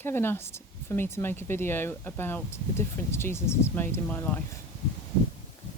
Kevin asked for me to make a video about the difference Jesus has made in my life.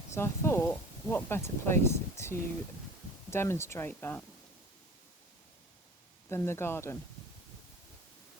So I thought, what better place to demonstrate that than the garden?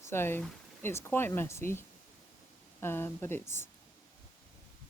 So it's quite messy, but it's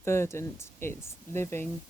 verdant, it's living,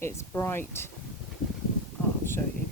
it's bright. I'll show you.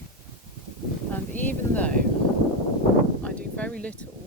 And even though I do very little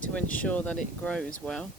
to ensure that it grows well,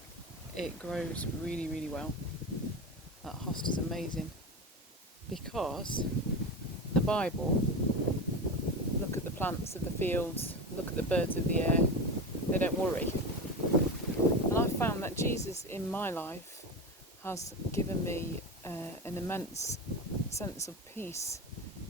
it grows really, really well. That host is amazing. Because the Bible, look at the plants of the fields, look at the birds of the air, they don't worry. And I've found that Jesus in my life has given me an immense sense of peace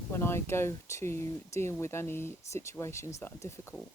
when I go to deal with any situations that are difficult.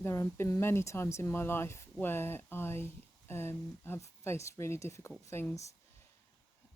There have been many times in my life where I have faced really difficult things,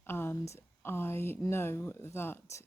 and I know that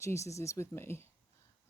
Jesus is with me,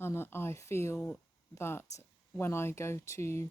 and I feel that when I go to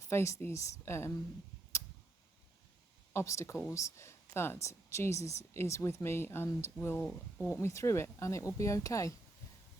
face these obstacles, that Jesus is with me and will walk me through it, and it will be okay.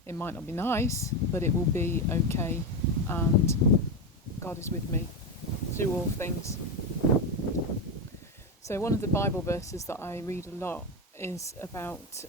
It might not be nice, but it will be okay, and God is with me through all things. So one of the Bible verses that I read a lot is about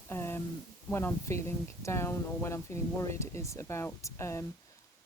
when I'm feeling down or when I'm feeling worried, is about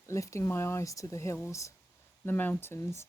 lifting my eyes to the hills, the mountains,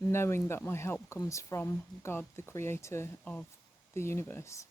knowing that my help comes from God, the creator of the universe.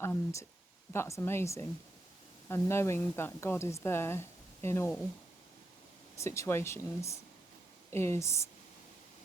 And that's amazing. And knowing that God is there in all situations is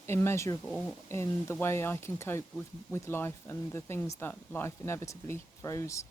immeasurable in the way I can cope with life and the things that life inevitably throws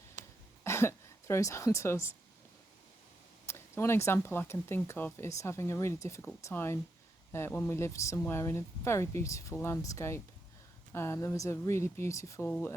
at us. So one example I can think of is having a really difficult time when we lived somewhere in a very beautiful landscape. There was a really beautiful,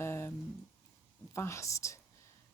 vast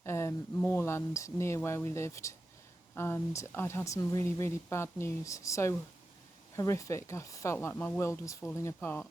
moorland near where we lived, and I'd had some really, really bad news. So horrific, I felt like my world was falling apart.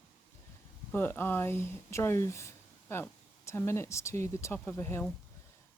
But I drove about 10 minutes to the top of a hill,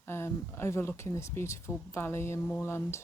overlooking this beautiful valley and moorland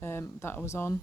that I was on,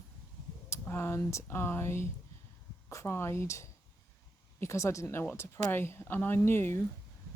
and I cried because I didn't know what to pray. And I knew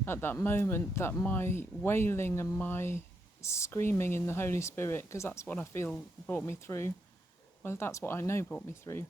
at that moment that my wailing and my screaming in the Holy Spirit, because that's what I feel brought me through, well, that's what I know brought me through,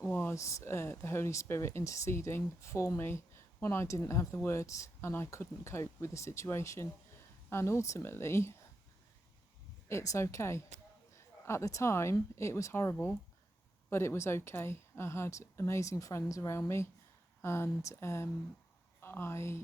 was the Holy Spirit interceding for me when I didn't have the words and I couldn't cope with the situation. And ultimately, it's okay. At the time, it was horrible, but it was okay. I had amazing friends around me, and I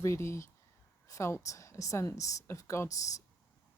really felt a sense of God's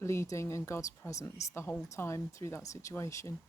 leading and God's presence the whole time through that situation.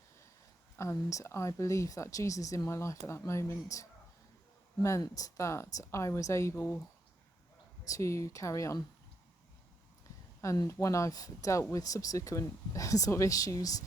And I believe that Jesus in my life at that moment meant that I was able to carry on. And when I've dealt with subsequent sort of issues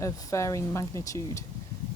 of varying magnitude,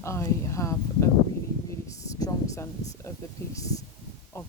I have a really, really strong sense of the peace of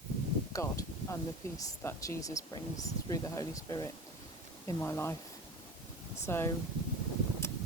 God and the peace that Jesus brings through the Holy Spirit in my life. So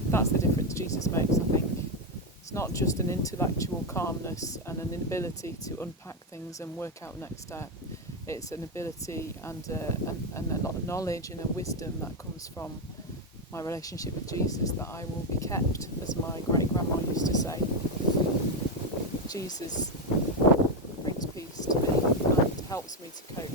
that's the difference Jesus makes, I think. It's not just an intellectual calmness and an inability to unpack things and work out next step. It's an ability and a lot of knowledge and a wisdom that comes from my relationship with Jesus, that I will be kept, as my great-grandma used to say. Jesus brings peace to me and helps me to cope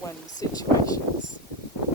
when situations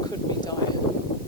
could be dire.